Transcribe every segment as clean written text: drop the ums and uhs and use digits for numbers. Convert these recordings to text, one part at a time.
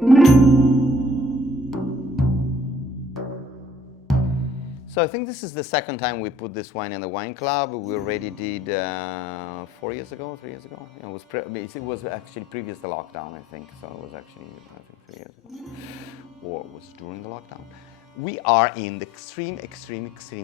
So I think this is the second time we put this wine in the wine club. We already did 4 years ago, 3 years ago. It was actually previous to lockdown, I think. So it was actually, I think, 3 years ago. Or it was during the lockdown. We are in the extreme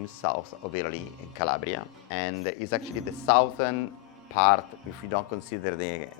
south of Italy, in Calabria. And it's actually the southern part, if you don't consider the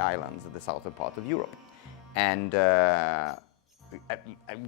islands, the southern part of Europe. And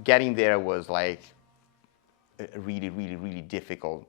getting there was like, really difficult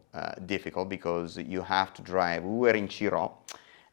because you have to drive. We were in Ciro,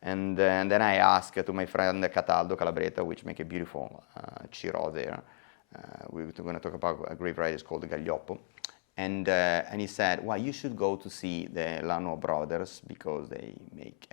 and then I asked to my friend Cataldo Calabretta, which make a beautiful Ciro there. We were going to talk about a grape variety called the Gaglioppo, and he said, well, you should go to see the Lanò brothers because they make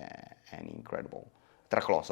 an incredible Traclò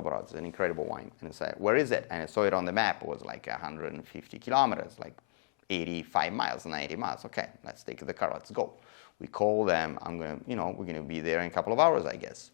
brothers, an incredible wine. And I said, where is it? And I saw it on the map. It was like 150 kilometers, like 85 miles, 90 miles. Okay, let's take the car, let's go. We call them, we're gonna be there in a couple of hours, I guess.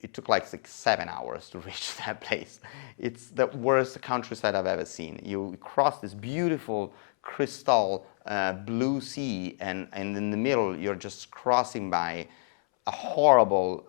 It took like 7 hours to reach that place. It's the worst countryside I've ever seen. You cross this beautiful crystal blue sea, and in the middle, you're just crossing by a horrible,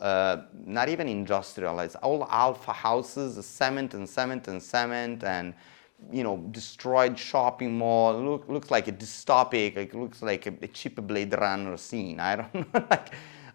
not even industrial, it's all alpha houses, cement, and destroyed shopping mall. Looks like a dystopic. It looks like a cheap Blade Runner scene. I don't know.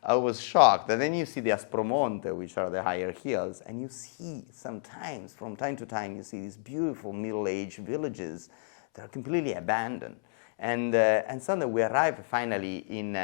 I was shocked. And then you see the Aspromonte, which are the higher hills, and you see sometimes, from time to time, you see these beautiful middle-aged villages that are completely abandoned. And suddenly we arrived finally in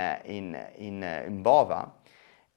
Bova.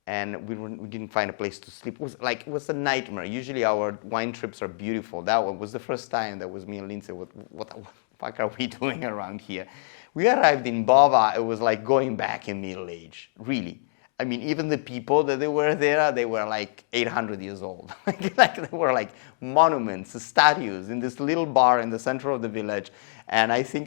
And we didn't find a place to sleep. It was a nightmare. Usually our wine trips are beautiful. That one was the first time that was me and Lindsay, what the fuck are we doing around here? We arrived in Bova, it was like going back in Middle Age, really. I mean, even the people that they were there, they were like 800 years old. They were like monuments, statues in this little bar in the center of the village. And I think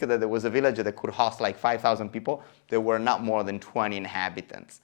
that there was a village that could host like 5,000 people. There were not more than 20 inhabitants.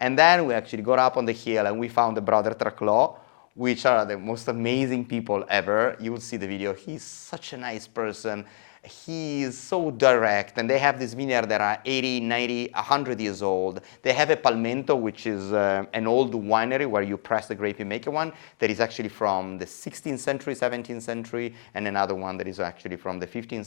And then we actually got up on the hill and we found the brother Traclò, which are the most amazing people ever. You will see the video. He's such a nice person. He is so direct. And they have this vineyard that are 80, 90, 100 years old. They have a Palmento, which is an old winery where you press the grape, you make one, that is actually from the 16th century, 17th century, and another one that is actually from the 15th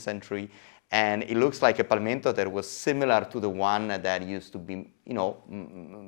century. And it looks like a Palmento that was similar to the one that used to be,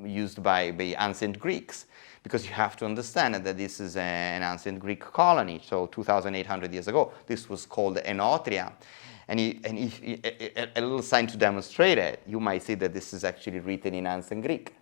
used by the ancient Greeks. Because you have to understand that this is an ancient Greek colony. So 2,800 years ago, this was called Enotria. And if a little sign to demonstrate it, you might see that this is actually written in ancient Greek.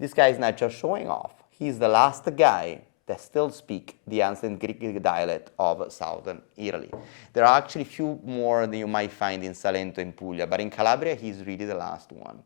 This guy is not just showing off. He's the last guy that still speak the ancient Greek dialect of southern Italy. There are actually few more than you might find in Salento and Puglia, but in Calabria, he's really the last one.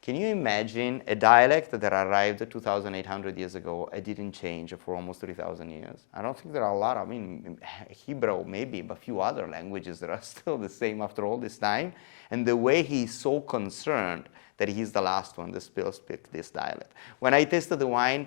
Can you imagine a dialect that arrived 2,800 years ago and didn't change for almost 3,000 years? I don't think there are a lot. I mean, Hebrew maybe, but a few other languages that are still the same after all this time. And the way he's so concerned that he's the last one that still speaks this dialect. When I tasted the wine,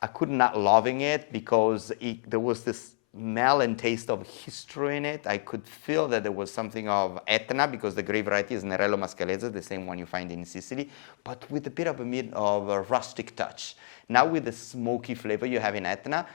I could not loving it because there was this smell and taste of history in it. I could feel that there was something of Etna because the grape variety is Nerello Mascalese, the same one you find in Sicily, but with a bit of a rustic touch. Now with the smoky flavor you have in Etna,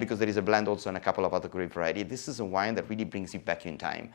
because there is a blend also in a couple of other grape varieties, this is a wine that really brings you back in time.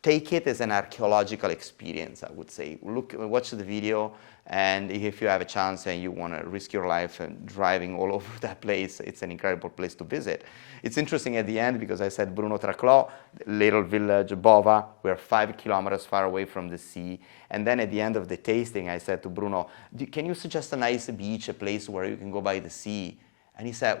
Take it as an archaeological experience, I would say. Watch the video, and if you have a chance and you want to risk your life and driving all over that place, it's an incredible place to visit. It's interesting at the end because I said Bruno Traclò, little village, Bova, we're 5 kilometers far away from the sea. And then at the end of the tasting, I said to Bruno, can you suggest a nice beach, a place where you can go by the sea? And he said,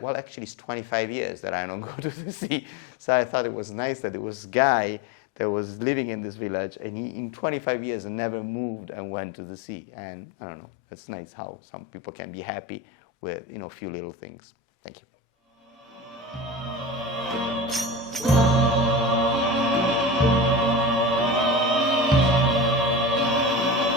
well, actually, it's 25 years that I don't go to the sea. So I thought it was nice that there was a guy that was living in this village, and he, in 25 years, never moved and went to the sea. And I don't know, it's nice how some people can be happy with, a few little things. Thank you.